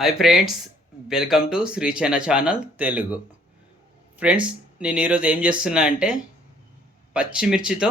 Hi friends, welcome to Sri China channel Telugu. Friends, నేను ఈరోజు ఏం చేస్తున్నా అంటే పచ్చిమిర్చితో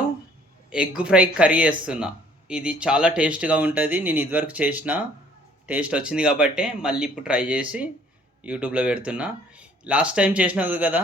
ఎగ్ ఫ్రై కర్రీ చేస్తున్నా. ఇది చాలా టేస్ట్గా ఉంటుంది. నేను ఇదివరకు చేసిన టేస్ట్ వచ్చింది కాబట్టి మళ్ళీ ఇప్పుడు ట్రై చేసి యూట్యూబ్లో పెడుతున్నా. లాస్ట్ టైం చేసినది కదా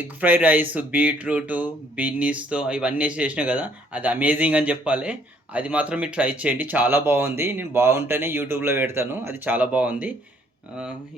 ఎగ్ ఫ్రై రైస్, బీట్రూటు, బీనీస్తో ఇవన్నీ వేసి చేసినా కదా, అది అమేజింగ్ అని చెప్పాలి. అది మాత్రం మీరు ట్రై చేయండి, చాలా బాగుంది. నేను బాగుంటేనే యూట్యూబ్లో పెడతాను, అది చాలా బాగుంది.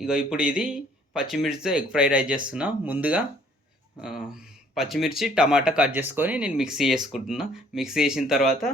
ఇక ఇప్పుడు ఇది పచ్చిమిర్చితో ఎగ్ ఫ్రై రైస్ చేస్తున్నా. ముందుగా పచ్చిమిర్చి టమాటా కట్ చేసుకొని నేను మిక్సీ చేసుకుంటున్నా. మిక్సీ చేసిన తర్వాత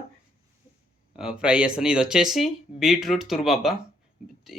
ఫ్రై చేస్తాను. ఇది వచ్చేసి బీట్రూట్ తురుమబ్బా.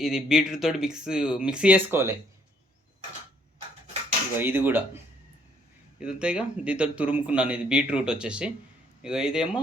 ఇది బీట్రూట్ తోటి మిక్సీ చేసుకోవాలి. ఇక ఇది కూడా ఇది ఉంటాయిగా, దీంతో తురుముకున్నాను. ఇది బీట్రూట్ వచ్చేసి. ఇక ఇదేమో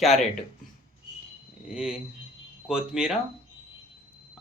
క్యారెట్, ఈ కొత్తిమీర,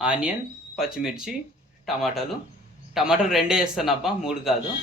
ఆనియన్, పచ్చిమిర్చి, టమాటాలు రెండే వేస్తాను అబ్బా, 3 కాదు.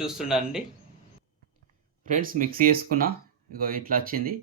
చూస్తుండండి ఫ్రెండ్స్. మిక్సీ వేసుకున్నా, ఇగో ఇట్లా వచ్చింది.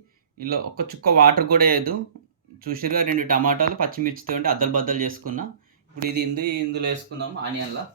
ఇలా ఒక చుక్క వాటర్ కూడా వేయదు. చూసిరుగా, 2 టమాటాలు పచ్చిమిర్చితో ఉంటే అద్దలు బద్దలు చేసుకున్నా. ఇప్పుడు ఇది ఇందులో వేసుకుందాం. ఆనియన్లా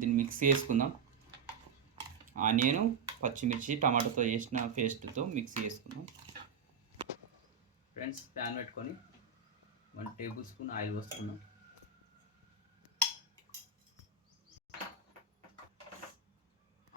దీన్ని మిక్సీ వేసుకుందాం. ఆనియన్, పచ్చిమిర్చి, టమాటాతో చేసిన పేస్ట్తో మిక్సీ వేసుకుందాం. ఫ్రెండ్స్, ప్యాన్ పెట్టుకొని 1 టేబుల్ స్పూన్ ఆయిల్ పోసుకుందాం.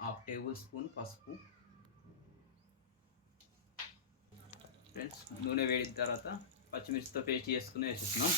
హాఫ్ టేబుల్ స్పూన్ పసుపు. ఫ్రెండ్స్, నూనె వేడిన తర్వాత పచ్చిమిర్చితో పేస్ట్ చేసుకుని వేసేస్తున్నాం.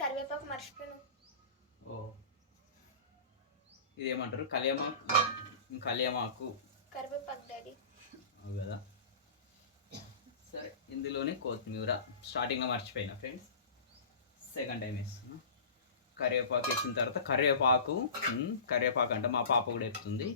కరివేపాకు మర్చిపోయాను. ఓ, ఇదేమంటారు? కలియమాకు కరివేపాకు డాడీ కదా. సరే, ఇందులోనే కొత్తిమీర స్టార్టింగ్లో మర్చిపోయినా ఫ్రెండ్స్, సెకండ్ టైం వేస్తున్నా. కరివేపాకు వేసిన తర్వాత కరివేపాకు అంటే మా పాప కూడా వేస్తుంది.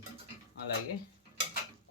అలాగే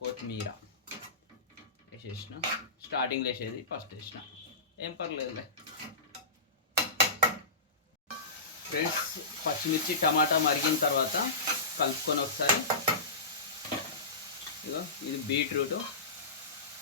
కొత్తిమీర వేసేసిన. స్టార్టింగ్లో వేసేది ఫస్ట్ వేసిన, ఏం పర్లేదులే. ఫ్రెండ్స్, పచ్చిమిర్చి టమాటా మరిగిన తర్వాత కలుపుకొని ఒకసారి. ఇగో ఇది బీట్రూట్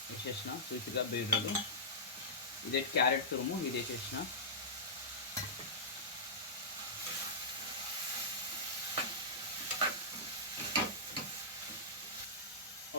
వేసేసిన. చూసిగా బీట్రూట్. ఇదే క్యారెట్ తురుము, ఇది వేసేసిన.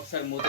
ఒకసారి మూత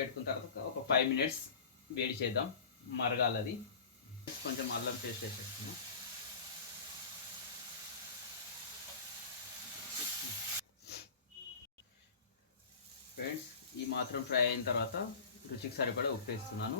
పెట్టుకున్న తర్వాత ఒక 5 minutes వేడి చేద్దాం, మరగాలది. కొంచెం అల్లం పేస్ట్ వేసేస్తున్నాం. ఫ్రెండ్స్, ఈ మాత్రం ఫ్రై అయిన తర్వాత రుచికి సరిపడా ఉప్పు వేస్తున్నాను.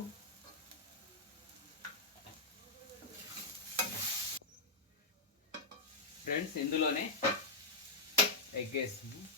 ఫ్రెండ్స్, ఇందులోనే ఎగ్ వేస్తున్నాను.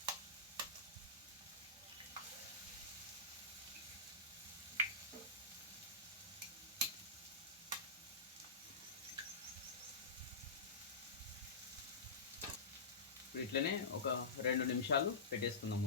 ఇట్లనే ఒక 2 నిమిషాలు పెట్టేసుకుందాం.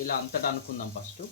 ఇలా అంతటా అనుకుందాం ఫస్ట్.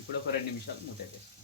ఇప్పుడు ఒక 2 నిమిషాలు మూత పెట్టేస్తాం.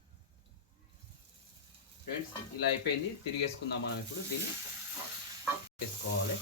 ఫ్రెండ్స్, ఇలా అయిపోయింది. తిరిగేసుకుందాం మనం. ఇప్పుడు దీన్ని వేసుకోవాలి.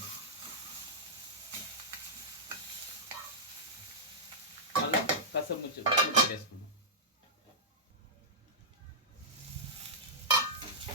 మళ్ళీ కసం పెట్టేసుకుందాం.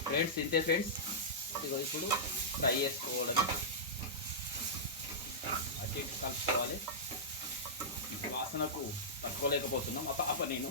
ఫ్రెండ్స్, ఇంతే ఫ్రెండ్స్. ఇప్పుడు ఫ్రై చేసుకోవడం, అటు ఇటు కలుపుకోవాలి. వాసనకు తట్టుకోలేకపోతున్నాం మా పాప నేను.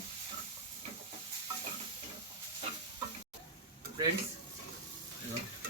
ఫ్రెండ్స్,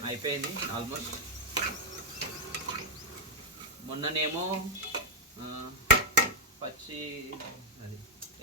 అయిపోయింది ఆల్మోస్ట్. మొన్ననేమో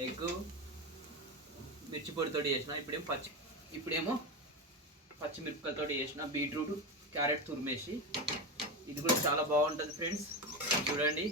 ఎగ్ మిర్చి పొడితో చేసిన. ఇప్పుడేమో పచ్చిమిరపకాయలతో చేసిన బీట్రూట్ క్యారెట్ తురిమేసి. ఇది కూడా చాలా బాగుంటుంది ఫ్రెండ్స్. చూడండి,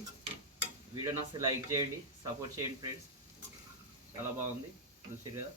వీడియోని అసలు లైక్ చేయండి, సపోర్ట్ చేయండి ఫ్రెండ్స్. చాలా బాగుంది, చూసారు కదా.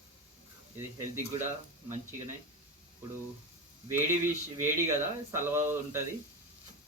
ఇది హెల్తీకి కూడా మంచిగానే. ఇప్పుడు వేడి కదా, సలవా ఉంటుంది.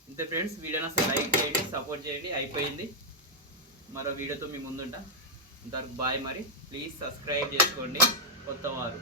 ఇంతే ఫ్రెండ్స్, వీడియోని అసలు లైక్ చేయండి, సపోర్ట్ చేయండి. అయిపోయింది. మరో వీడియోతో మీ ముందుంటా. ఇంతవరకు బాయ్. మరి ప్లీజ్ సబ్స్క్రైబ్ చేసుకోండి. కొత్తవారు